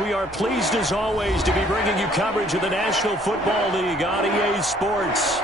We are pleased as always to be bringing you coverage of the National Football League on EA Sports.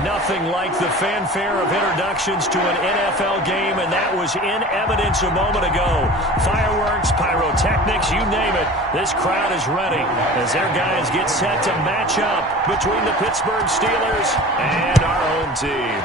Nothing like the fanfare of introductions to an NFL game, and that was in evidence a moment ago. Fireworks, pyrotechnics, you name it. This crowd is ready as their guys get set to match up between the Pittsburgh Steelers and our home team.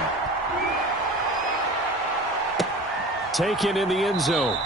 Taken in the end zone.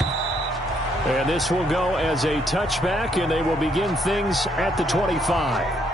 And this will go as a touchback, and they will begin things at the 25.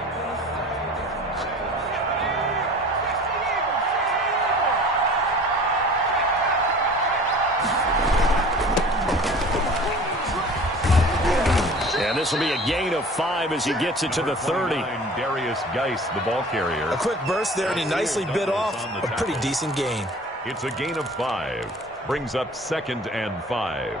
This will be a gain of 5 as he gets it to the 30. Darius Geis, the ball carrier. A quick burst there, and he nicely bit off a pretty decent gain. It's a gain of 5. Brings up 2nd and 5.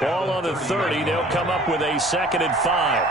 Ball on the 30. They'll come up with a 2nd and 5.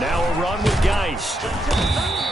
Now a run with Geis.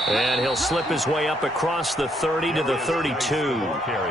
And he'll slip his way up across the 30 to the 32.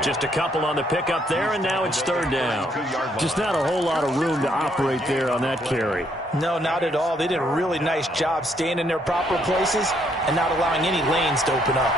Just a couple on the pickup there, and now it's 3rd down. Just not a whole lot of room to operate there on that carry. No, not at all. They did a really nice job staying in their proper places and not allowing any lanes to open up.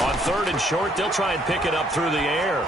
On 3rd and short, they'll try and pick it up through the air.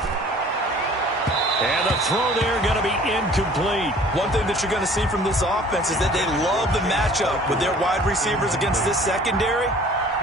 And the throw there going to be incomplete. One thing that you're going to see from this offense is that they love the matchup with their wide receivers against this secondary.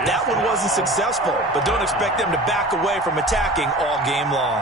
That one wasn't successful, but don't expect them to back away from attacking all game long.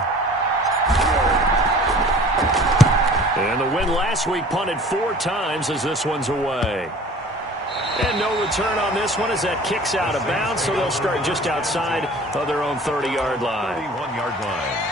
And the win last week punted 4 times as this one's away. And no return on this one as that kicks out of bounds, so they'll start just outside of their own 30-yard line. 31-yard line.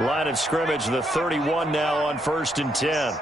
Line of scrimmage, the 31 now on 1st and 10.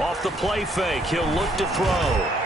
Off the play fake, he'll look to throw.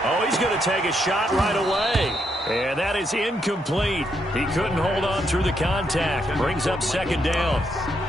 Oh, he's going to take a shot right away. And that is incomplete. He couldn't hold on through the contact. Brings up 2nd down.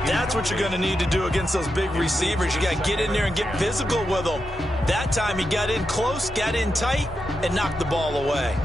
That's what you're going to need to do against those big receivers. You got to get in there and get physical with them. That time he got in close, got in tight, and knocked the ball away.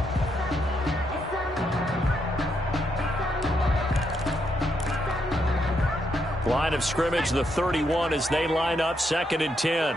Line of scrimmage, the 31 as they line up 2nd and 10.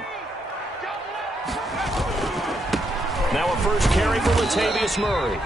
Now a first carry for Latavius Murray.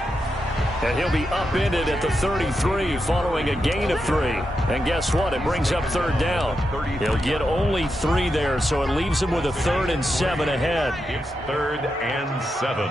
And he'll be upended at the 33 following a gain of 3. And guess what? It brings up 3rd down. He'll get only 3 there, so it leaves him with a 3rd and 7 ahead. It's 3rd and 7.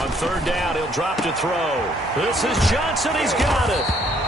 On 3rd down, he'll drop to throw. This is Johnson. He's got it.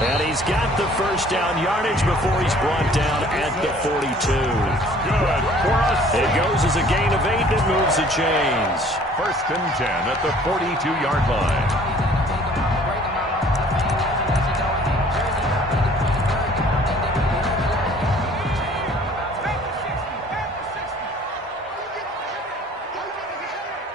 And he's got the first down yardage before he's brought down at the 42. Good for us. It goes as a gain of 8 and moves the chains. 1st and 10 at the 42-yard line.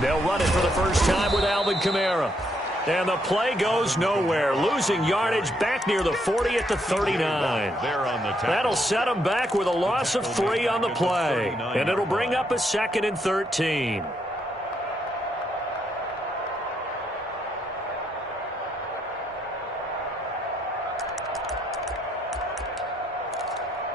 They'll run it for the first time with Alvin Kamara. And the play goes nowhere. Losing yardage back near the 40 at the 39. That'll set them back with a loss of 3 on the play. And it'll bring up a 2nd and 13.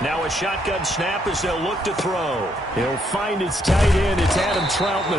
Now a shotgun snap as they'll look to throw. He'll find his tight end. It's Adam Troutman.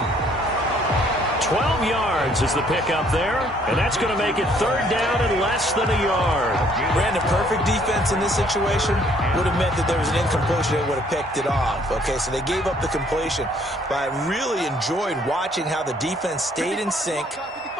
12 yards is the pickup there, and that's going to make it third down and less than a yard. Brandon, perfect defense in this situation would have meant that there was an incompletion. They would have picked it off. Okay, so they gave up the completion, but I really enjoyed watching how the defense stayed in sync,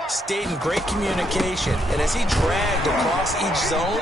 stayed in great communication, and as he dragged across each zone,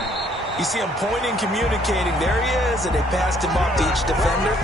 you see him pointing, communicating. There he is, and they passed him off to each defender.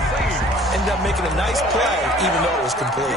Ended up making a nice play, even though it was complete.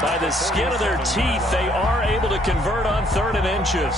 By the skin of their teeth, they are able to convert on 3rd and inches.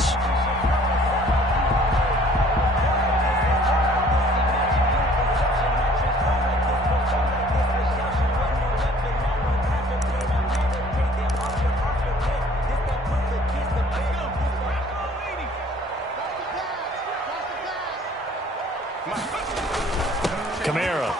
Kamara.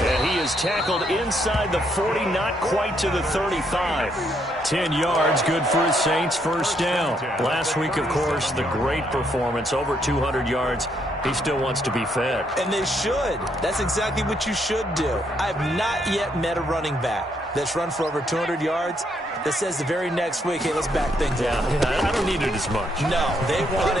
And he is tackled inside the 40, not quite to the 35. 10 yards, good for his Saints, first down. Last week, of course, the great performance, over 200 yards. He still wants to be fed. And they should. That's exactly what you should do. I have not yet met a running back that's run for over 200 yards that says the very next week, hey, let's back things up. I don't need it as much. No, they want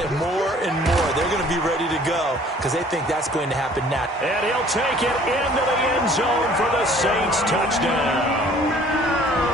it more and more. They're going to be ready to go because they think that's going to happen now. And he'll take it into the end zone for the Saints touchdown.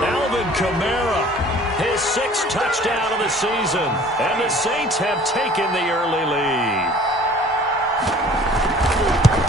Alvin Kamara, his 6th touchdown of the season. And the Saints have taken the early lead.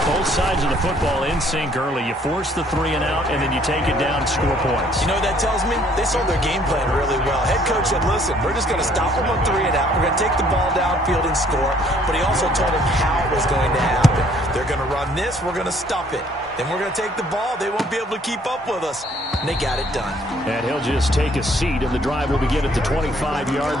Both sides of the football in sync early. You force the 3 and out, and then you take it down and score points. You know what that tells me? They saw their game plan really well. Head coach said, listen, we're just going to stop them on 3 and out. We're going to take the ball downfield and score. But he also told them how it was going to happen. They're going to run this. We're going to stop it. Then we're going to take the ball. They won't be able to keep up with us. And they got it done. And he'll just take a seat, and the drive will begin at the 25-yard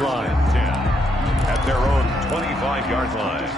line. At their own 25-yard line.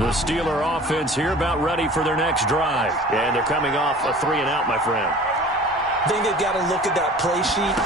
The Steeler offense here about ready for their next drive. And they're coming off a 3 and out, my friend. I think they've got to look at that play sheet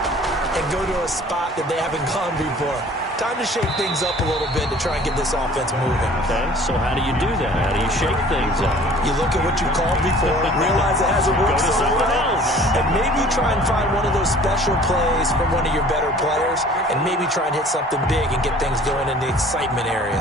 and go to a spot that they haven't gone before. Time to shake things up a little bit to try and get this offense moving. Okay, so how do you do that? How do you shake things up? You look at what you called before, realize it hasn't worked so well, and maybe try and find one of those special plays from one of your better players, and maybe try and hit something big and get things going in the excitement area.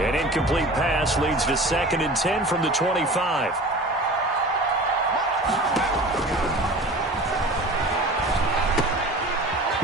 An incomplete pass leads to 2nd and 10 from the 25.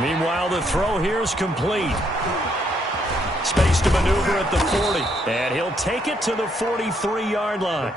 Meanwhile, the throw here is complete. Space to maneuver at the 40. And he'll take it to the 43-yard line.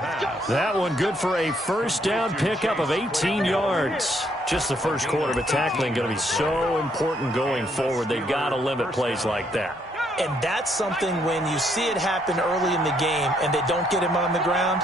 That one good for a first down pickup of 18 yards. Just the first quarter, but tackling going to be so important going forward. They've got to limit plays like that. And that's something when you see it happen early in the game and they don't get him on the ground,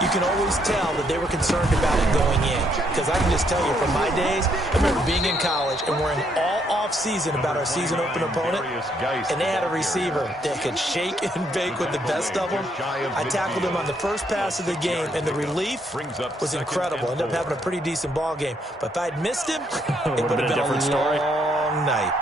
you can always tell that they were concerned about it going in. Because I can just tell you from my days, I remember being in college and worrying all off-season about our season open opponent, and they had a receiver that could shake and bake with the best of them. I tackled him on the first pass of the game, and the relief was incredible. Ended up having a pretty decent ball game. But if I'd missed him, it would have been a long night.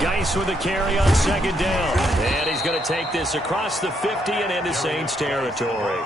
Geis with a carry on 2nd down. And he's going to take this across the 50 and into Saints territory.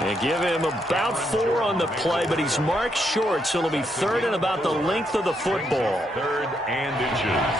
And give him about 4 on the play, but he's marked short, so it'll be 3rd and about the length of the football. 3rd and inches.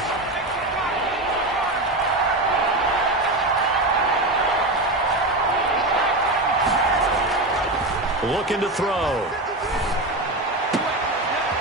Looking to throw.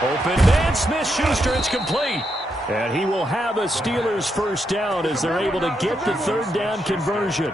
Open man, Smith-Schuster, it's complete. And he will have a Steelers first down as they're able to get the 3rd down conversion.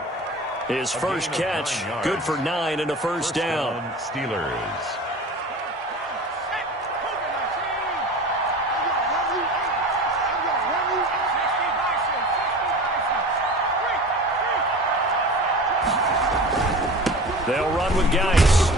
His first catch, good for 9 and a first down. Steelers. They'll run with Geis.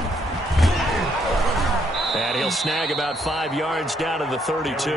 And he'll snag about 5 yards down to the 32.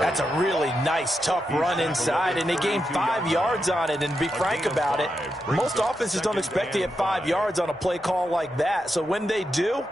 That's a really nice, tough run inside, and they gained 5 yards on it. And to be frank about it, most offenses don't expect to get 5 yards on a play call like that. So when they do,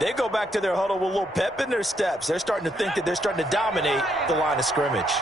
They go back to their huddle with a little pep in their steps. They're starting to think that they're starting to dominate the line of scrimmage.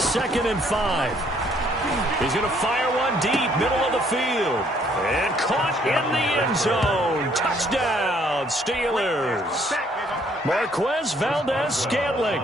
Second and 5. He's going to fire one deep, middle of the field. And caught in the end zone. Touchdown, Steelers. Marquez Valdez-Scantling,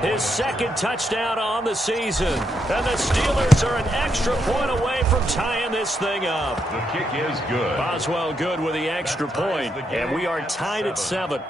his second touchdown on the season. And the Steelers are an extra point away from tying this thing up. The kick is good. Boswell good with the extra point, and we are tied at 7.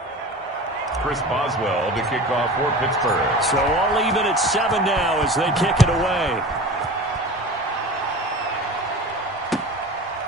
Chris Boswell to kick off for Pittsburgh. So all even at 7 now as they kick it away.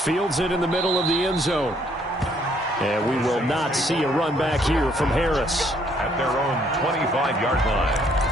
Fields it in the middle of the end zone. And we will not see a run back here from Harris. At their own 25-yard line.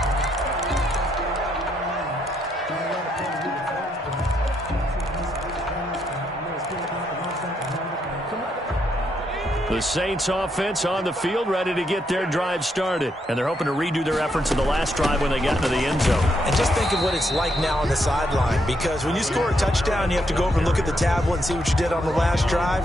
The Saints offense on the field ready to get their drive started. And they're hoping to redo their efforts in the last drive when they got into the end zone. And just think of what it's like now on the sideline, because when you score a touchdown, you have to go over and look at the tablet and see what you did on the last drive.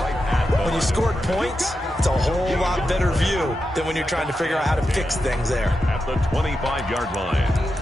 When you scored points, it's a whole lot better view than when you're trying to figure out how to fix things there. At the 25-yard line.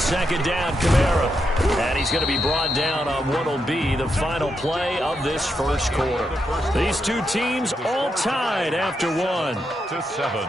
Second down, Kamara. And he's going to be brought down on what will be the final play of this first quarter. These two teams all tied after 1. To 7.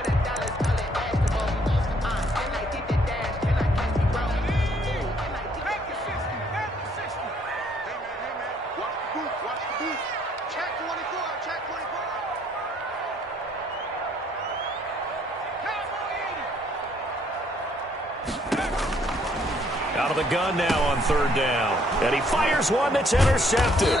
Out of the gun now on third down. And he fires one that's intercepted.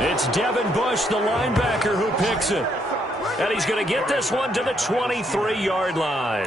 It's Devin Bush, the linebacker, who picks it. And he's going to get this one to the 23-yard line.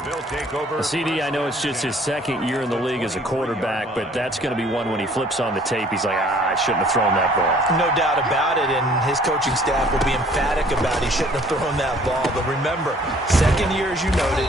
CD, I know it's just his second year in the league as a quarterback, but that's going to be one when he flips on the tape. He's like, I shouldn't have thrown that ball. No doubt about it, and his coaching staff will be emphatic about he shouldn't have thrown that ball. But remember, second year, as you noted,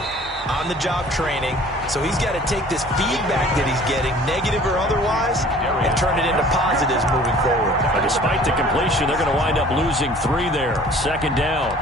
on-the-job training, so he's got to take this feedback that he's getting, negative or otherwise, and turn it into positives moving forward. But despite the completion, they're going to wind up losing 3 there. Second down.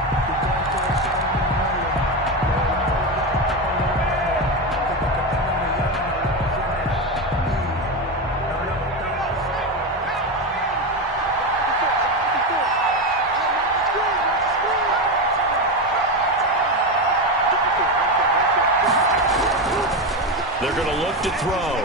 They're going to look to throw.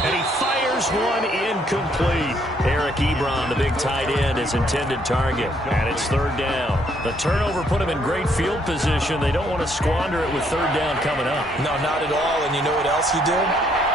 And he fires one incomplete. Eric Ebron, the big tight end, his intended target. And it's third down. The turnover put him in great field position. They don't want to squander it with third down coming up. No, not at all. And you know what else you did?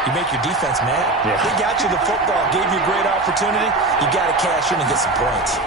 You make your defense mad. Yeah. They got you the football, gave you a great opportunity. You got to cash in and get some points.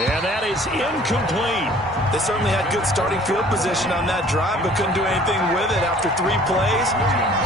And that is incomplete. They certainly had good starting field position on that drive, but couldn't do anything with it after 3 plays.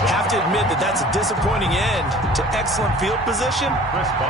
Have to admit that that's a disappointing end to excellent field position.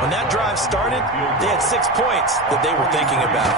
When that drive started, they had 6 points that they were thinking about.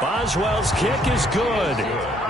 Boswell's kick is good.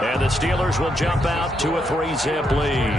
And the Steelers will jump out to a 3-zip lead.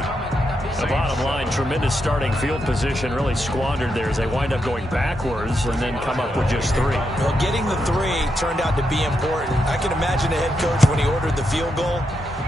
The bottom line, tremendous starting field position, really squandered there as they wind up going backwards and then come up with just 3. Well, getting the 3 turned out to be important. I can imagine the head coach when he ordered the field goal.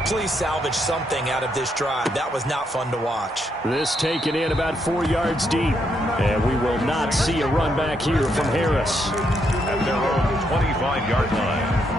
Please salvage something out of this drive. That was not fun to watch. This taken in about 4 yards deep. And we will not see a run back here from Harris. At their own 25-yard line.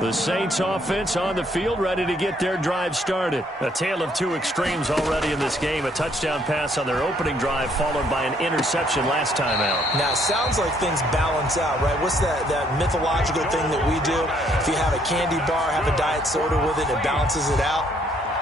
The Saints offense on the field ready to get their drive started. A tale of 2 extremes already in this game. A touchdown pass on their opening drive followed by an interception last time out. Now, it sounds like things balance out, right? What's that mythological thing that we do? If you have a candy bar, have a diet soda with it, it balances it out.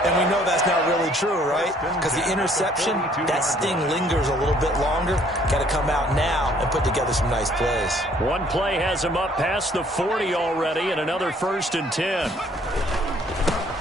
And we know that's not really true, right? Because the interception, that sting lingers a little bit longer. Got to come out now and put together some nice plays. One play has him up past the 40 already, and another 1st and 10.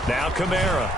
Now Kamara.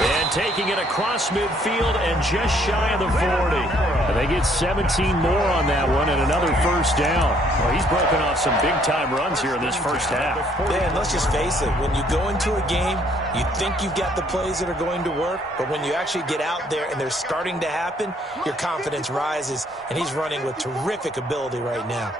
And taking it across midfield and just shy of the 40. And they get 17 more on that one and another 1st down. Well, he's broken off some big-time runs here in this first half. Man, let's just face it. When you go into a game, you think you've got the plays that are going to work, but when you actually get out there and they're starting to happen, your confidence rises, and he's running with terrific ability right now.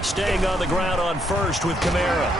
Staying on the ground on 1st with Kamara.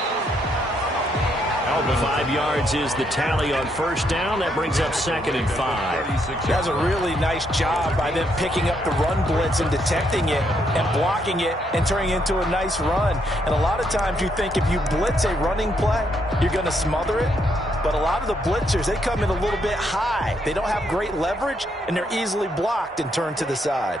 5 yards is the tally on 1st down. That brings up 2nd and 5. That's a really nice job by them picking up the run blitz and detecting it and blocking it and turning it into a nice run. And a lot of times you think if you blitz a running play, you're going to smother it. But a lot of the blitzers, they come in a little bit high. They don't have great leverage, and they're easily blocked and turned to the side.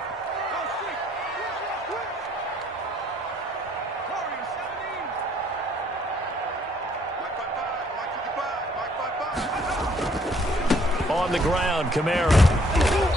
On the ground, Kamara.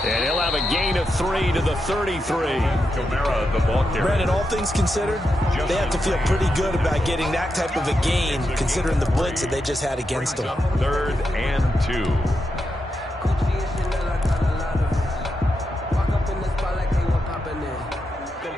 And he'll have a gain of 3 to the 33. Kamara, the ball carrier. Brandon, all things considered, they have to feel pretty good about getting that type of a gain, considering the blitz that they just had against them. 3rd and 2.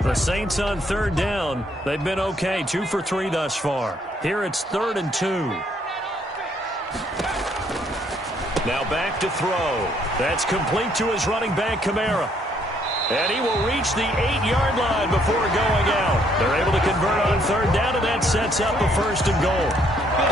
The Saints on 3rd down. They've been okay, 2 for 3 thus far. Here it's 3rd and 2. Now back to throw. That's complete to his running back, Kamara. And he will reach the 8-yard line before going out. They're able to convert on 3rd down, and that sets up a 1st and goal.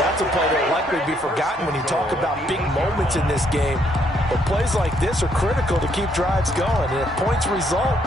That's a play that will likely be forgotten when you talk about big moments in this game. But plays like this are critical to keep drives going. And if points result,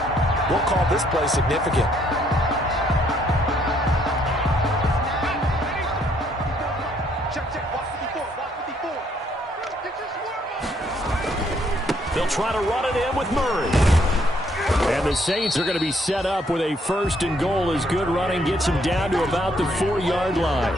we'll call this play significant. They'll try to run it in with Murray. And the Saints are going to be set up with a 1st and goal as good running gets them down to about the 4-yard line.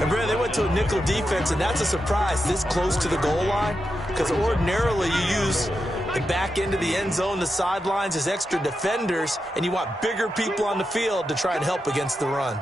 And Brad, they went to a nickel defense, and that's a surprise this close to the goal line, because ordinarily you use the back end of the end zone, the sidelines as extra defenders, and you want bigger people on the field to try and help against the run.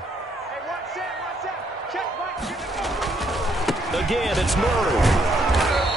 Again, it's Murray.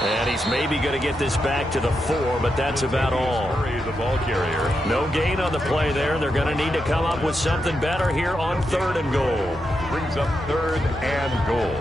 And he's maybe going to get this back to the 4, but that's about all. Murray, the ball carrier. No gain on the play there. They're going to need to come up with something better here on 3rd and goal. Brings up 3rd and goal.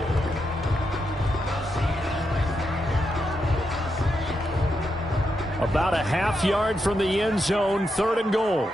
About a half yard from the end zone, 3rd and goal.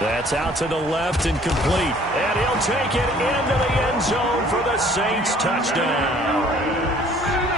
That's out to the left and complete. And he'll take it into the end zone for the Saints touchdown.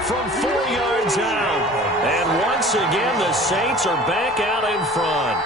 From 4 yards out. And once again, the Saints are back out in front.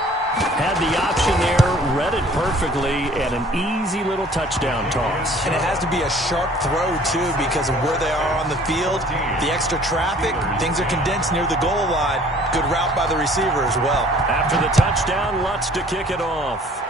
Had the option there, read it perfectly, and an easy little touchdown toss. And it has to be a sharp throw, too, because of where they are on the field. The extra traffic, things are condensed near the goal line. Good route by the receiver as well. After the touchdown, Lutz to kick it off.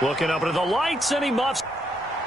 Looking up into the lights, and he muffs.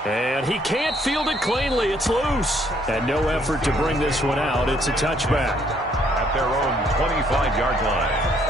And he can't field it cleanly. It's loose. And no effort to bring this one out. It's a touchback. At their own 25-yard line.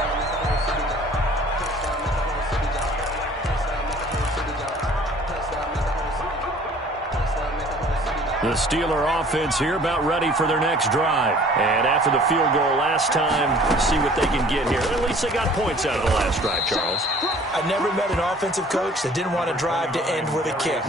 The Steeler offense here about ready for their next drive. And after the field goal last time, see what they can get here. At least they got points out of the last drive, Charles. I never met an offensive coach that didn't want a drive to end with a kick.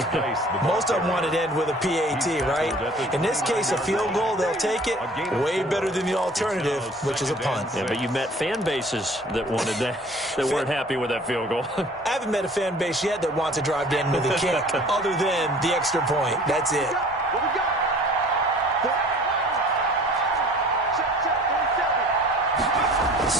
Most of them wanted to end with a PAT, right? In this case, a field goal, they'll take it. Way better than the alternative, which is a punt. Yeah, but you met fan bases that wanted that, that weren't happy with that field goal. I haven't met a fan base yet that wants a drive to end with a kick, other than the extra point. That's it.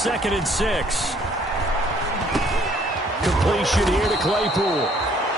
2nd and 6. Completion here to Claypool.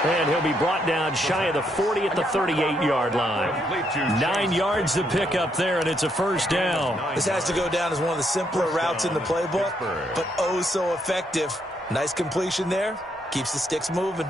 And he'll be brought down shy of the 40 at the 38-yard line. 9 yards to pick up there, and it's a first down. This has to go down as one of the simpler routes in the playbook, but oh so effective. Nice completion there. Keeps the sticks moving.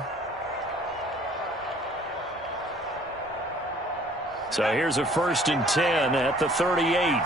So here's a 1st and 10 at the 38.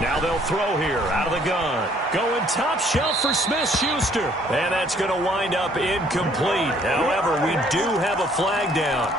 Now they'll throw here out of the gun. Going top shelf for Smith-Schuster. And that's going to wind up incomplete. However, we do have a flag down.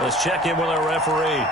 Let's check in with our referee.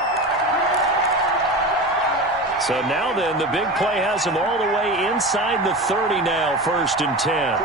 So now then, the big play has them all the way inside the 30 now, 1st and 10.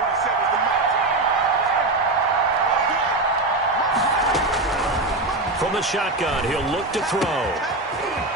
From the shotgun, he'll look to throw.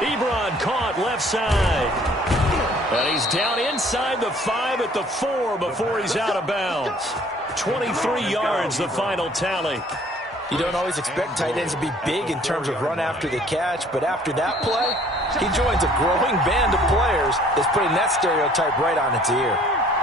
Ebron caught left side. And he's down inside the 5 at the 4 before he's out of bounds. 23 yards, the final tally. You don't always expect tight ends to be big in terms of run after the catch, but after that play, he joins a growing band of players that's putting that stereotype right on its ear.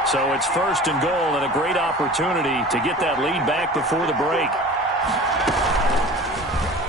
So it's 1st and goal and a great opportunity to get that lead back before the break.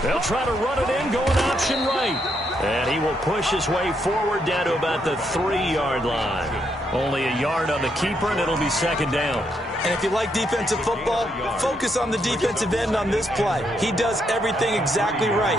They'll try to run it in, going option right. And he will push his way forward down to about the 3-yard line. Only a yard on the keeper, and it'll be 2nd down. And if you like defensive football, focus on the defensive end on this play. He does everything exactly right.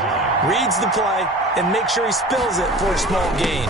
Reads the play and makes sure he spills it for a small gain.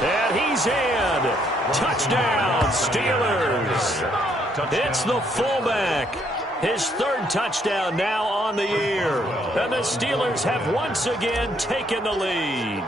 And he's in. Touchdown, Steelers. It's the fullback. His 3rd touchdown now on the year. And the Steelers have once again taken the lead.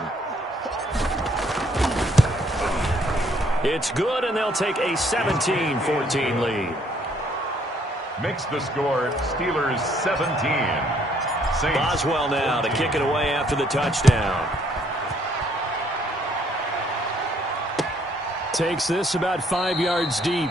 It's good, and they'll take a 17-14 lead. Makes the score Steelers 17. Saints. Boswell now to kick it away after the touchdown. Takes this about 5 yards deep.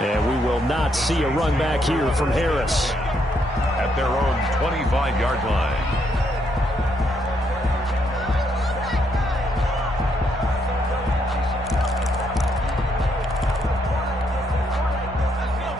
And we will not see a run back here from Harris. At their own 25-yard line.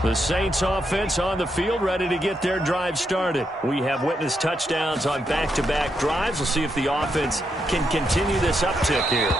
The Saints offense on the field, ready to get their drive started. We have witnessed touchdowns on back-to-back drives. We'll see if the offense can continue this uptick here.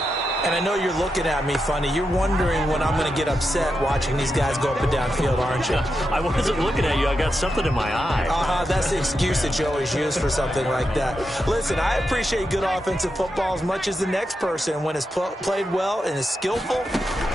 And I know you're looking at me funny. You're wondering when I'm going to get upset watching these guys go up and down field, aren't you? I wasn't looking at you. I got something in my eye. That's the excuse that you always use for something like that. Listen, I appreciate good offensive football as much as the next person. When it's played well and is skillful,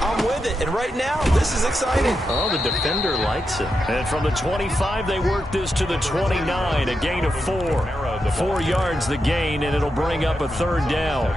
I'm with it. And right now, this is exciting. Oh, the defender likes it. And from the 25, they work this to the 29, a gain of 4. 4 yards the gain, and it'll bring up a 3rd down.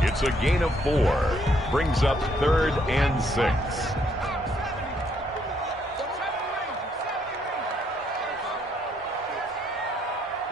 It's a gain of 4. Brings up 3rd and 6.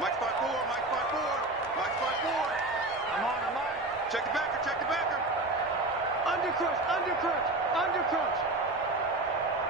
Mike spot 4, Mike spot 4, Mike spot 4. I'm on. Check the backer. Under crunch.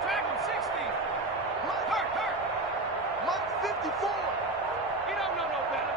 Track him, 60. Hurt. Mike 54. He don't know no better.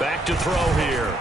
Back to throw here.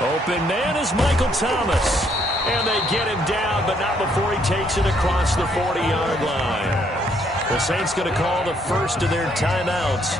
Open man is Michael Thomas. And they get him down, but not before he takes it across the 40-yard line. The Saints going to call the first of their timeouts,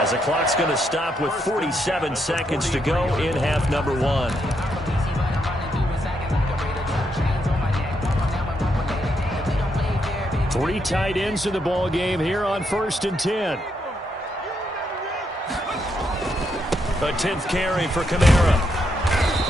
as the clock's going to stop with 47 seconds to go in half number 1. Three tight ends in the ball game here on 1st and 10. A 10th carry for Kamara.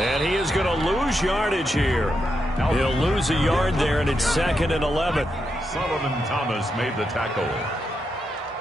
And he is going to lose yardage here. He'll lose a yard there, and it's 2nd and 11. Solomon Thomas made the tackle.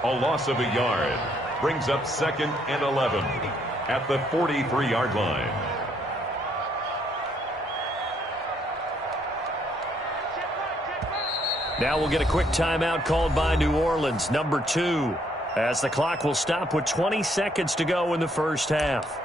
A loss of a yard. Brings up 2nd and 11 at the 43-yard line. Now we'll get a quick timeout called by New Orleans, number 2. As the clock will stop with 20 seconds to go in the first half.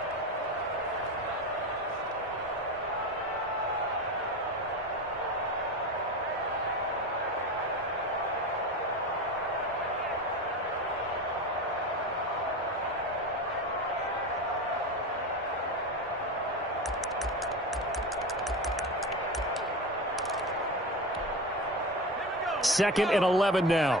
2nd and 11 now.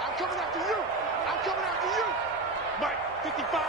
I'm coming after you. I'm coming after you. Mike, 55.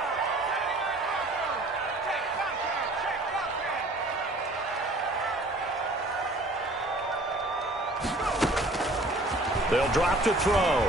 They'll drop to throw.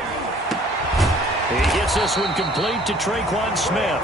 He gets this one complete to Tre'Quan Smith.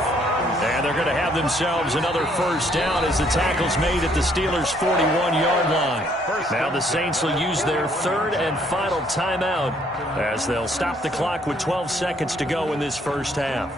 And they're going to have themselves another first down as the tackle's made at the Steelers' 41-yard line. Now the Saints will use their third and final timeout as they'll stop the clock with 12 seconds to go in this first half.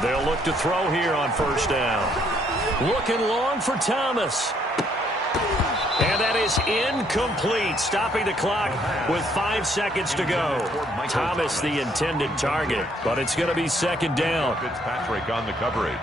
They'll look to throw here on first down. Looking long for Thomas. And that is incomplete, stopping the clock with 5 seconds to go. Thomas the intended target, but it's going to be second down. Fitzpatrick on the coverage.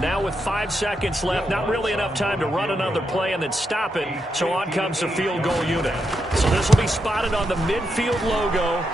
Now with 5 seconds left, not really enough time to run another play and then stop it, so on comes the field goal unit. So this will be spotted on the midfield logo.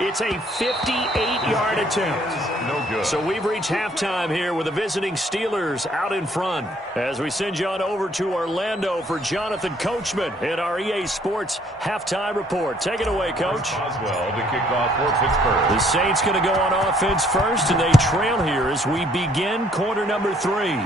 It's a 58-yard attempt. No good. So we've reached halftime here with the visiting Steelers out in front. As we send you on over to Orlando for Jonathan Coachman in our EA Sports halftime report. Take it away, Coach. Oswell to kick off for Pittsburgh. The Saints going to go on offense first, and they trail here as we begin quarter number 3.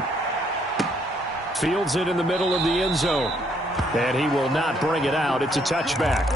Fields it in the middle of the end zone. And he will not bring it out. It's a touchback.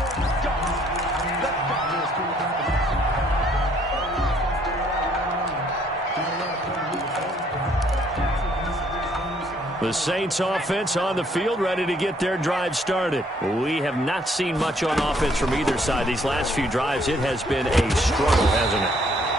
The Saints offense on the field, ready to get their drive started. We have not seen much on offense from either side these last few drives. It has been a struggle, hasn't it?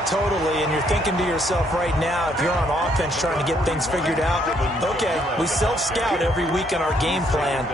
Totally, and you're thinking to yourself right now, if you're on offense trying to get things figured out, okay, we self-scout every week on our game plan.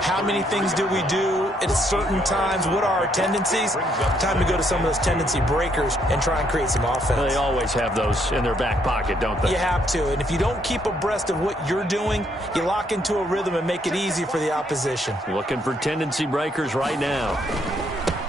How many things do we do at certain times? What are our tendencies? Time to go to some of those tendency breakers and try and create some offense. They always have those in their back pocket, don't they? You have to, and if you don't keep abreast of what you're doing, you lock into a rhythm and make it easy for the opposition. Looking for tendency breakers right now.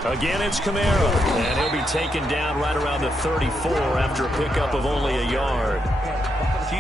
Again, it's Kamara, and he'll be taken down right around the 34 after a pickup of only a yard.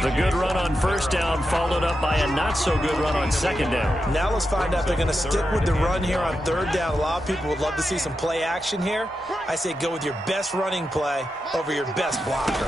The good run on first down followed up by a not-so-good run on second down. Now let's find out they're going to stick with the run here on third down. A lot of people would love to see some play action here. I say go with your best running play over your best blocker.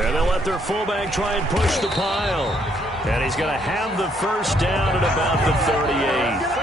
And they'll let their fullback try and push the pile. And he's going to have the first down at about the 38.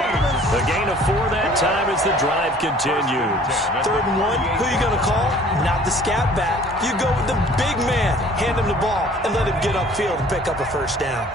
The gain of 4 that time as the drive continues. 3rd and 1, who you going to call? Not the scat back. You go with the big man. Hand him the ball and let him get upfield and pick up a first down.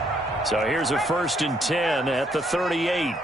So here's a 1st and 10 at the 38. He's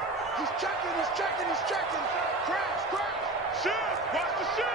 checking, he's checking, he's checking. Crash. Shit, watch the shit.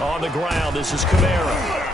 On the ground, this is Kamara.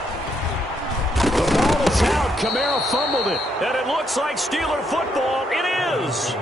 The ball is out. Kamara fumbled it. And it looks like Steeler football. It is.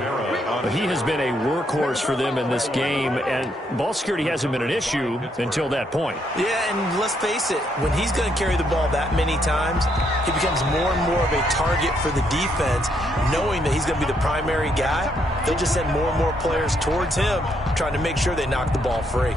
He has been a workhorse for them in this game, and ball security hasn't been an issue until that point. Yeah, and let's face it, when he's going to carry the ball that many times, he becomes more and more of a target for the defense, knowing that he's going to be the primary guy. They'll just send more and more players towards him, trying to make sure they knock the ball free.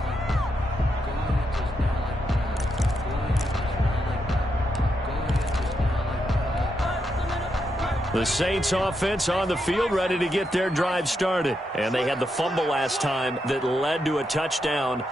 The Saints offense on the field ready to get their drive started. And they had the fumble last time that led to a touchdown.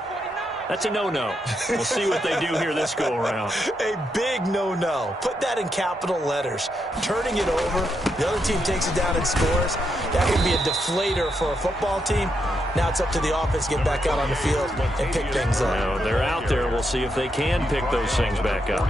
That's a no-no. We'll see what they do here this go-around. A big no-no. Put that in capital letters. Turning it over, the other team takes it down and scores. That can be a deflator for a football team. Now it's up to the offense to get back out on the field and pick things up. Now, they're out there. We'll see if they can pick those things back up.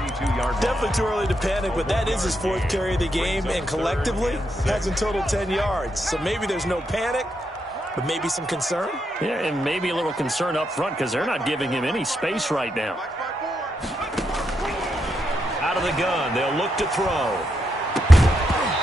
Definitely too early to panic, but that is his 4th carry of the game, and collectively has in total 10 yards. So maybe there's no panic, but maybe some concern. Yeah, and maybe a little concern up front because they're not giving him any space right now. Out of the gun, they'll look to throw.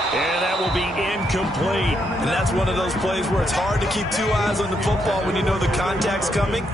And that will be incomplete. And that's one of those plays where it's hard to keep 2 eyes on the football when you know the contact's coming.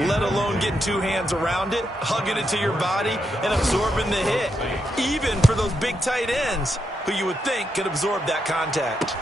let alone getting two hands around it, hugging it to your body, and absorbing the hit, even for those big tight ends who you would think could absorb that contact.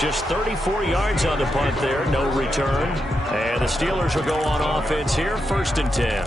Just 34 yards on the punt there, no return. And the Steelers will go on offense here, 1st and 10.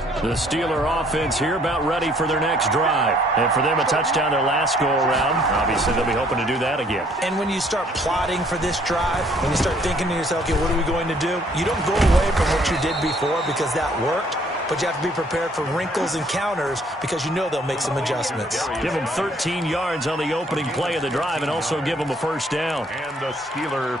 The Steeler offense here about ready for their next drive. And for them, a touchdown their last go-around. Obviously, they'll be hoping to do that again. And when you start plotting for this drive, when you start thinking to yourself, okay, what are we going to do? You don't go away from what you did before because that worked. But you have to be prepared for wrinkles and counters because you know they'll make some adjustments. Give them 13 yards on the opening play of the drive and also give them a first down. And the Steeler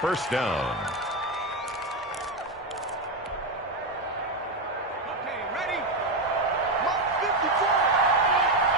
first down. Okay, ready? Mark 54.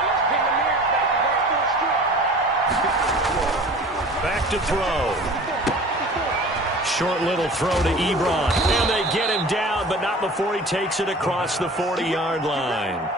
Let's pin the mirrors back to Back to throw. Short little throw to Ebron. And they get him down, but not before he takes it across the 40-yard line.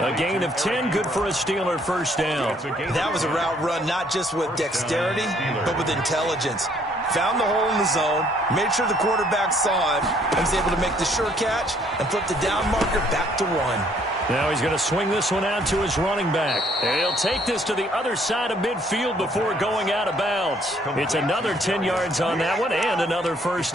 A gain of 10, good for a Steeler first down. That was a route run not just with dexterity, but with intelligence. Found the hole in the zone, made sure the quarterback saw him, and was able to make the sure catch and flip the down marker back to 1. Now he's going to swing this one out to his running back. And he'll take this to the other side of midfield before going out of bounds. It's another 10 yards on that one and another first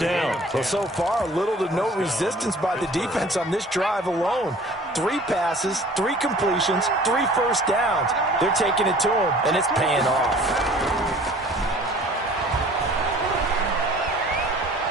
down. Well, so far, little to no resistance by the defense on this drive alone. 3 passes, 3 completions, 3 first downs. They're taking it to him, and it's paying off.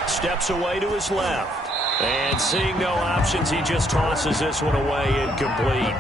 Steps away to his left. And seeing no options, he just tosses this one away incomplete.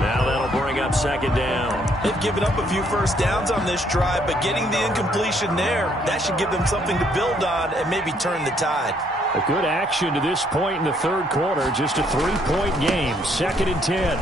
Now that'll bring up 2nd down. They've given up a few first downs on this drive, but getting the incompletion there, that should give them something to build on and maybe turn the tide. A good action to this point in the 3rd quarter. Just a 3-point game. 2nd and 10.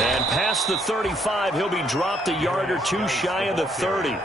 And past the 35, he'll be dropped a yard or two shy of the 30.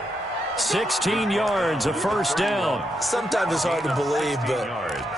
16 yards, a first down. Sometimes it's hard to believe, but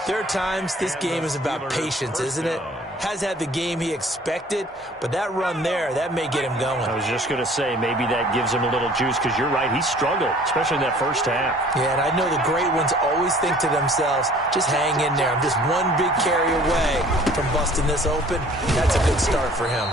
there are times this game is about patience, isn't it? Has had the game he expected, but that run there, that may get him going. I was just going to say, maybe that gives him a little juice, because you're right, he struggled, especially in that first half. Yeah, and I know the great ones always think to themselves, just hang in there. I'm just one big carry away from busting this open. That's a good start for him.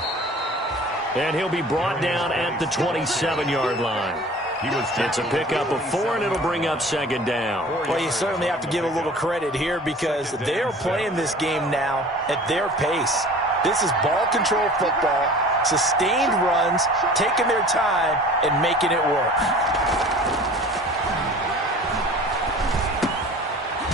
And he'll be brought down at the 27-yard line. It's a pickup of 4, and it'll bring up 2nd down. Well, you certainly have to give a little credit here because they're playing this game now at their pace. This is ball control football, sustained runs, taking their time, and making it work.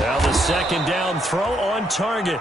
Now the 2nd down throw on target.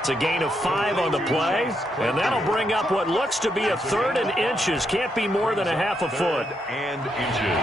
It's a gain of 5 on the play, and that'll bring up what looks to be a 3rd and inches. Can't be more than a half a foot. And inches.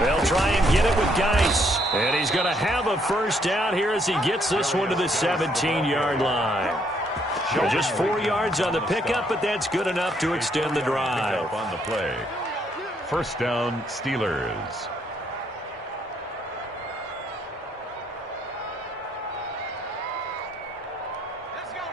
They'll try and get it with Geis. And he's going to have a first down here as he gets this one to the 17-yard line. Just 4 yards on the pickup, but that's good enough to extend the drive. On the play. First down, Steelers.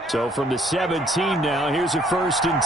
So from the 17 now, here's a 1st and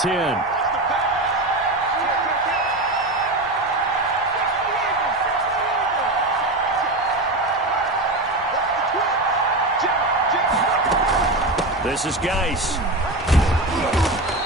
10. This is Geis.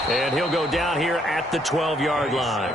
And he'll go down here at the 12-yard line.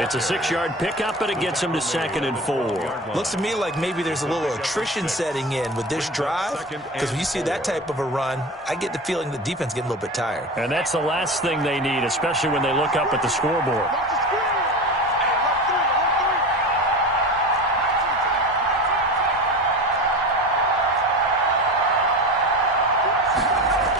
It's a 6-yard pickup, but it gets him to 2nd and 4. Looks to me like maybe there's a little attrition setting in with this drive, because when you see that type of a run, I get the feeling the defense getting a little bit tired. And that's the last thing they need, especially when they look up at the scoreboard.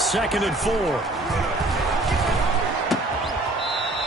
Second and 4.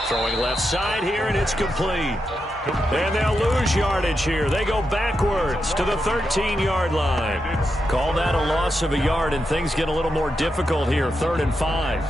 Throwing left side here, and it's complete. And they'll lose yardage here. They go backwards to the 13-yard line. Call that a loss of a yard, and things get a little more difficult here. 3rd and 5.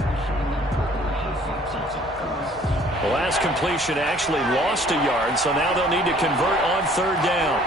The last completion actually lost a yard, so now they'll need to convert on 3rd down.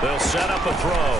They'll set up a throw.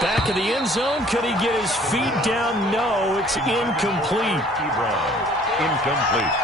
Back in the end zone. Could he get his feet down? No, it's incomplete. Ebron, incomplete.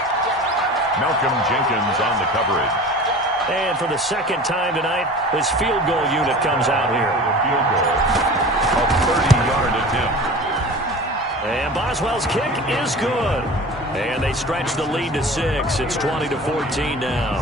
Malcolm Jenkins on the coverage. And for the second time tonight, this field goal unit comes out here. Field goal. A 30-yard attempt. And Boswell's kick is good. And they stretch the lead to 6. It's 20-14 now.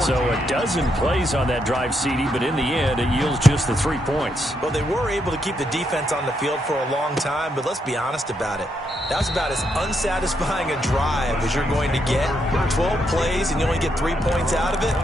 So a dozen plays on that drive, CD, but in the end, it yields just the 3 points. Well, they were able to keep the defense on the field for a long time, but let's be honest about it. That was about as unsatisfying a drive as you're going to get. 12 plays and you only get 3 points out of it.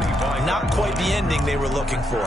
Not quite the ending they were looking for.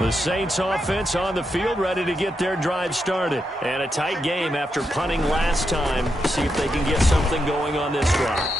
The Saints offense on the field, ready to get their drive started. And a tight game after punting last time. See if they can get something going on this drive.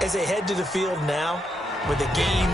As they head to the field now, with the game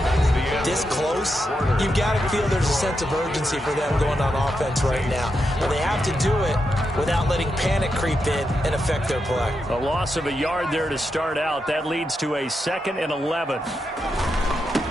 this close, you've got to feel there's a sense of urgency for them going on offense right now. But they have to do it without letting panic creep in and affect their play. A loss of a yard there to start out. That leads to a 2nd and 11.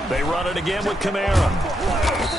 They run it again with Kamara.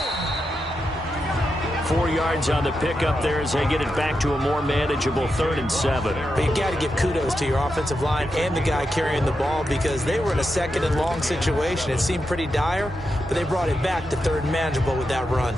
4 yards on the pickup there as they get it back to a more manageable 3rd and 7. But you've got to give kudos to your offensive line and the guy carrying the ball because they were in a 2nd and long situation. It seemed pretty dire, but they brought it back to 3rd and manageable with that run.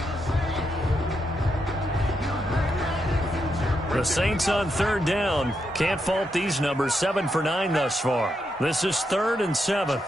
The Saints on 3rd down. Can't fault these numbers. 7 for 9 thus far. This is 3rd and 7.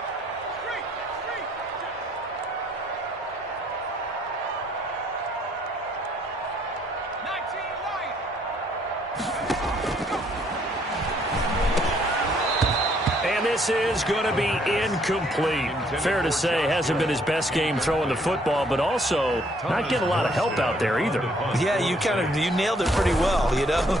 This is going to be incomplete. Fair to say, hasn't been his best game throwing the football, but also not getting a lot of help out there either. Yeah, you nailed it pretty well, you know.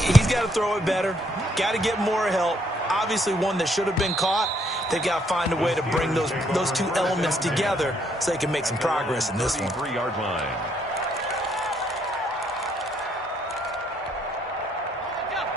He's got to throw it better, got to get more help. Obviously one that should have been caught. They've got to find a way to bring those two elements together so they can make some progress in this one. 3-yard line.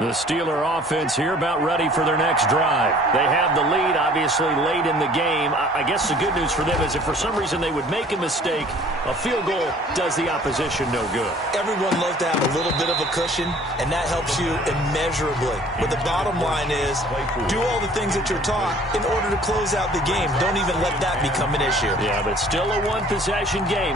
The Steeler offense here about ready for their next drive. They have the lead, obviously, late in the game. I guess the good news for them is if for some reason they would make a mistake, a field goal does the opposition no good. Everyone loves to have a little bit of a cushion, and that helps you immeasurably. But the bottom line is do all the things that you're taught in order to close out the game. Don't even let that become an issue. Yeah, but it's still a one-possession game.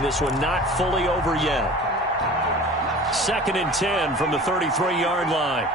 This one not fully over yet. 2nd and 10 from the 33-yard line.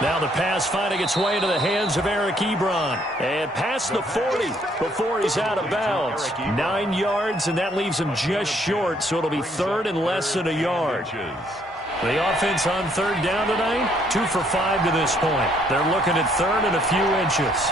Now the pass finding its way into the hands of Eric Ebron. And past the 40 before he's out of bounds. 9 yards, and that leaves him just short, so it'll be 3rd and less than a yard. The offense on 3rd down tonight, 2 for 5 to this point. They're looking at 3rd and a few inches.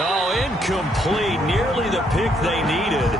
Oh, incomplete. Nearly the pick they needed.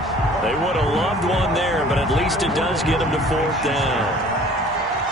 They would have loved one there, but at least it does get them to 4th down.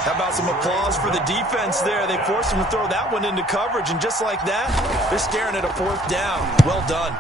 How about some applause for the defense there? They forced them to throw that one into coverage, and just like that, they're staring at a 4th down. Well done.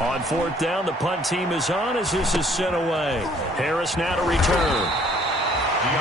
On 4th down, the punt team is on as this is sent away. Harris now to return.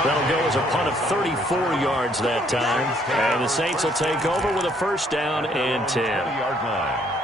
That'll go as a punt of 34 yards that time. And the Saints will take over with a 1st down and 10. 20-yard line.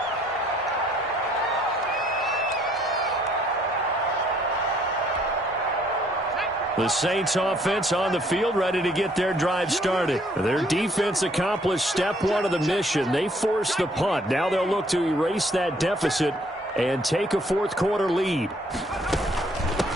The Saints offense on the field ready to get their drive started. Their defense accomplished step 1 of the mission. They forced the punt. Now they'll look to erase that deficit and take a 4th quarter lead.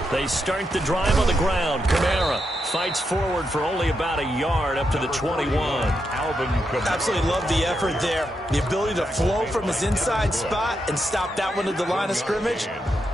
They start the drive on the ground. Kamara fights forward for only about a yard up to the 21. Absolutely love the effort there. The ability to flow from his inside spot and stop that one at the line of scrimmage.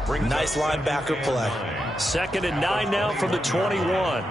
Nice linebacker play. 2nd and 9 now from the 21.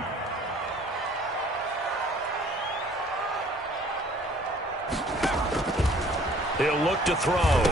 He'll look to throw.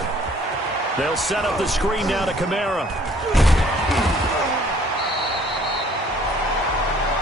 They'll set up the screen now to Kamara.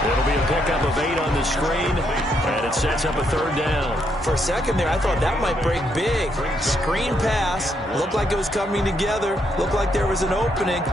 2 It'll be a pickup of 8 on the screen, and it sets up a 3rd down. For a second there, I thought that might break big. Screen pass, looked like it was coming together, looked like there was an opening.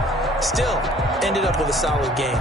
Still, ended up with a solid game.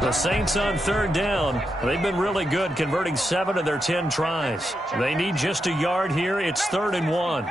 The Saints on 3rd down. They've been really good, converting 7 of their 10 tries. They need just a yard here. It's 3rd and 1.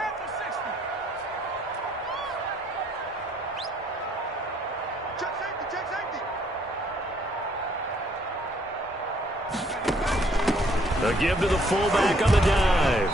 The give to the fullback on the dive.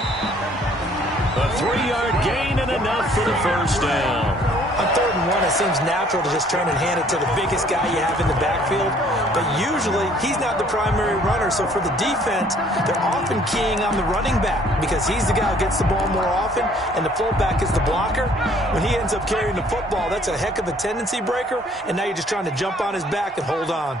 A 3-yard gain and enough for the 1st down. On 3rd and 1, it seems natural to just turn and hand it to the biggest guy you have in the backfield. But usually, he's not the primary runner. So for the defense, they're often keying on the running back because he's the guy who gets the ball more often, and the fullback is the blocker. When he ends up carrying the football, that's a heck of a tendency breaker, and now you're just trying to jump on his back and hold on.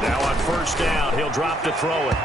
Now on 1st down, he'll drop to throw it.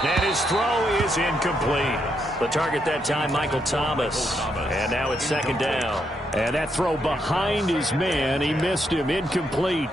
And his throw is incomplete. The target that time, Michael Thomas. And now it's 2nd down. And that throw behind his man, he missed him, incomplete.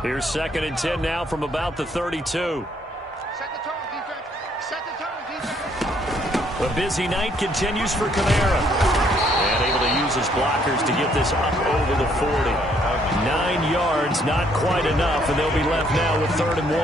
Here's 2nd and 10 now from about the 32. Set the tone, defense. Set the tone, defense. A busy night continues for Kamara. And able to use his blockers to get this up over the 40. 9 yards, not quite enough, and they'll be left now with 3rd and 1.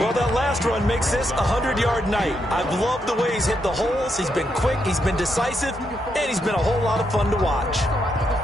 Well, that last run makes this a 100-yard night. I've loved the way he's hit the holes. He's been quick, he's been decisive, and he's been a whole lot of fun to watch.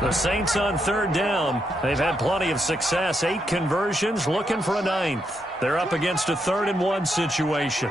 The Saints on 3rd down. They've had plenty of success. 8 conversions, looking for a 9th. They're up against a 3rd and 1 situation.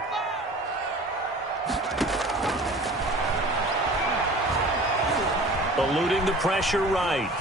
Eluding the pressure right.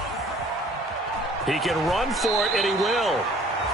He can run for it, and he will.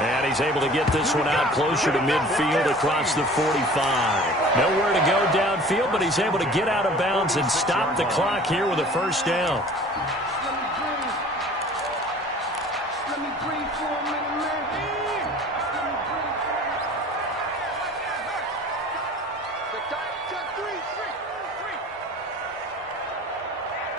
And he's able to get this one out closer to midfield across the 45. Nowhere to go downfield, but he's able to get out of bounds and stop the clock here with a 1st down.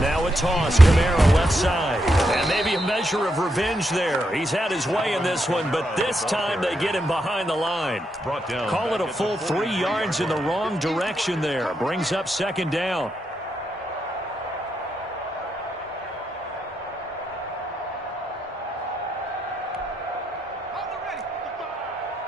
Now a toss, Kamara left side. And maybe a measure of revenge there. He's had his way in this one, but this time they get him behind the line. Call it a full 3 yards in the wrong direction there. Brings up 2nd down.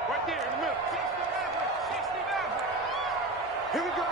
Right there in the middle. Here we go.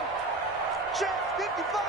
Check 55.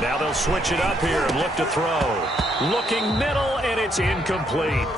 Now they'll switch it up here and look to throw. Looking middle, and it's incomplete.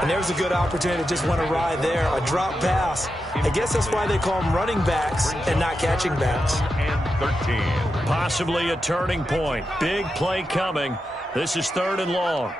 And there's a good opportunity to just want to ride there. A drop pass. I guess that's why they call them running backs and not catching backs. And 13. Possibly a turning point. Big play coming. This is 3rd and long.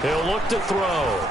He'll look to throw.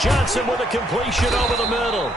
Johnson with a completion over the middle.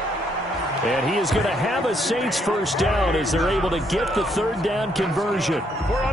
And he is going to have a Saints 1st down as they're able to get the 3rd down conversion.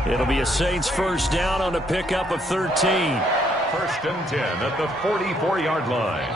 It'll be a Saints 1st down on a pickup of 13. 1st and 10 at the 44-yard line.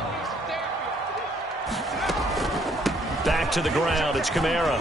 Back to the ground. It's Kamara.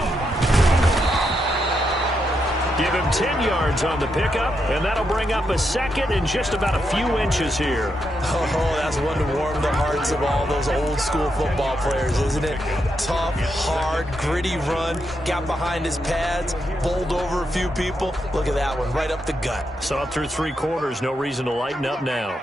Give him 10 yards on the pickup, and that'll bring up a 2nd and just about a few inches here. Oh, that's one to warm the hearts of all those old-school football players, isn't it? Tough, hard, gritty run, got behind his pads, bowled over a few people. Look at that one, right up the gut. So up through 3 quarters, no reason to lighten up now.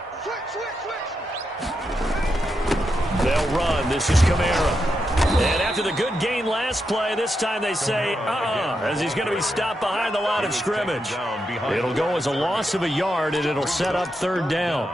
They'll run. This is Kamara. And after the good gain last play, this time they say, as he's going to be stopped behind the line of scrimmage. It'll go as a loss of a yard, and it'll set up 3rd down.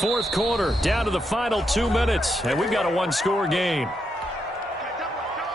Fourth quarter, down to the final 2 minutes, and we've got a 1-score game.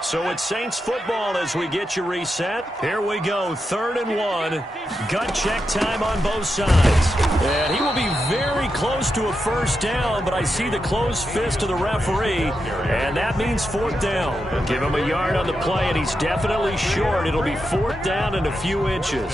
So it's Saints football as we get you reset. Here we go, 3rd and 1. Gut check time on both sides. And he will be very close to a first down, but I see the closed fist of the referee, and that means 4th down. Give him a yard on the play, and he's definitely short. It'll be 4th down and a few inches.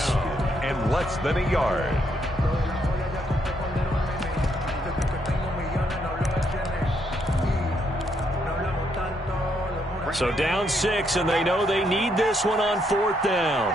And less than a yard. So down 6, and they know they need this one on 4th down.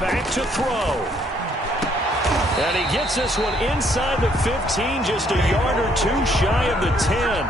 Back to throw. And he gets this one inside the 15, just a yard or two shy of the 10.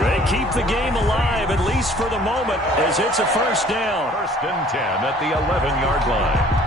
They keep the game alive, at least for the moment, as it's a first down. 1st and 10 at the 11-yard line.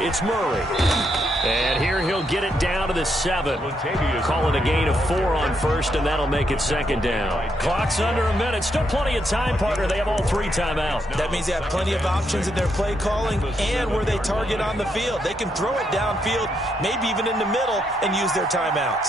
It's Murray. And here he'll get it down to the 7. Call it a gain of 4 on 1st, and that'll make it 2nd down. Clock's under a minute. Still plenty of time, partner. They have all 3 timeouts. That means they have plenty of options in their play calling and where they target on the field. They can throw it downfield, maybe even in the middle, and use their timeouts.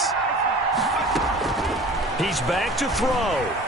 He's back to throw.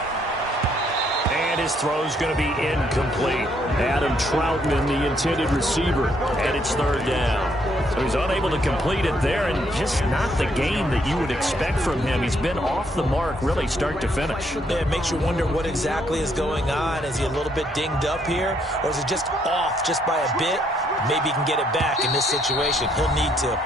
And his throw's going to be incomplete. Adam Troutman, the intended receiver, and it's 3rd down. So he's unable to complete it there, and just not the game that you would expect from him. He's been off the mark really start to finish. Yeah, it makes you wonder what exactly is going on. Is he a little bit dinged up here, or is it just off just by a bit? Maybe he can get it back in this situation. He'll need to.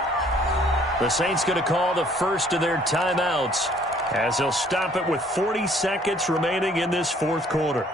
The Saints going to call the first of their timeouts, as they'll stop it with 40 seconds remaining in this 4th quarter.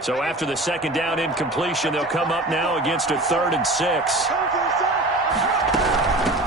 So after the 2nd down incompletion, they'll come up now against a 3rd and 6.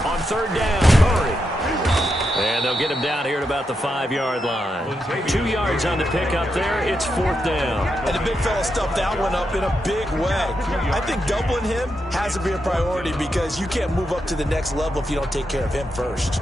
On 3rd down, Murray. And they'll get him down here at about the 5-yard line. 2 yards on the pickup there. It's 4th down. And the big fella stuffed that one up in a big way. I think doubling him has to be a priority because you can't move up to the next level if you don't take care of him first.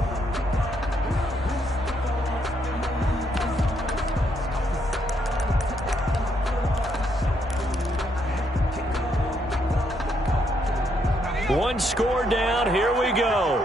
One score down. Here we go.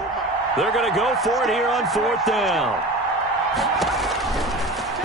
They're going to go for it here on 4th down.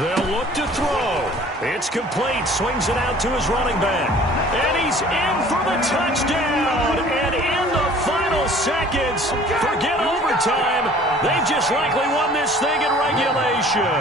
They'll look to throw. It's complete. Swings it out to his running back. And he's in for the touchdown. And in the final seconds, forget overtime. They've just likely won this thing in regulation.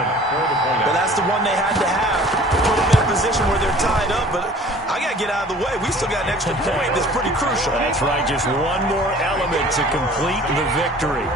But that's the one they had to have. Put them in a position where they're tied up. But I got to get out of the way. We still got an extra point that's pretty crucial. That's right. Just one more element to complete the victory.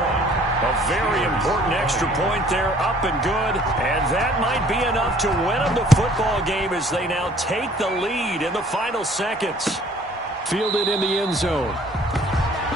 A very important extra point there, up and good. And that might be enough to win them the football game as they now take the lead in the final seconds. Fielded in the end zone.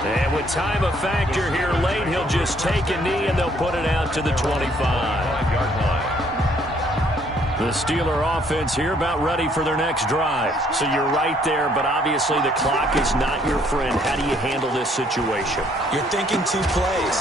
And with time a factor here late, he'll just take a knee and they'll put it out to the 25-yard line. The Steeler offense here about ready for their next drive. So you're right there, but obviously the clock is not your friend. How do you handle this situation? You're thinking 2 plays.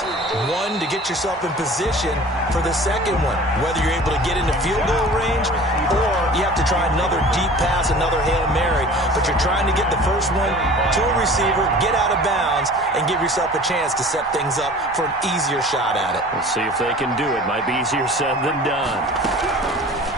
One, to get yourself in position for the second one, whether you're able to get into field goal range or you have to try another deep pass, another Hail Mary. But you're trying to get the first one to a receiver, get out of bounds, and give yourself a chance to set things up for an easier shot at it. We'll see if they can do it. Might be easier said than done.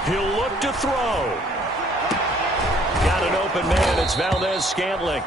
He'll look to throw. Got an open man. It's Valdez-Scantling.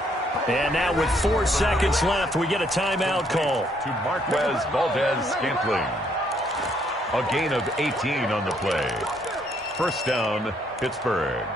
And now with 4 seconds left, we get a timeout call. To Marquez Valdez-Scantling. A gain of 18 on the play. First down, Pittsburgh.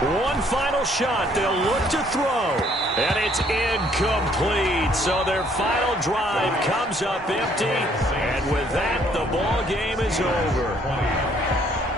One final shot. They'll look to throw. And it's incomplete. So their final drive comes up empty. And with that, the ball game is over.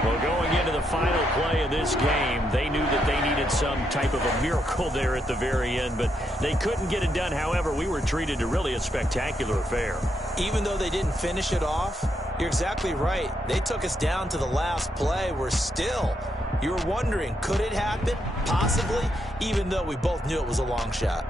Well, going into the final play of this game, they knew that they needed some type of a miracle there at the very end, but they couldn't get it done. However, we were treated to really a spectacular affair. Even though they didn't finish it off, you're exactly right. They took us down to the last play. We're still, you were wondering, could it happen? Possibly, even though we both knew it was a long shot.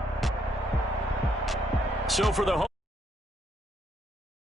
So for the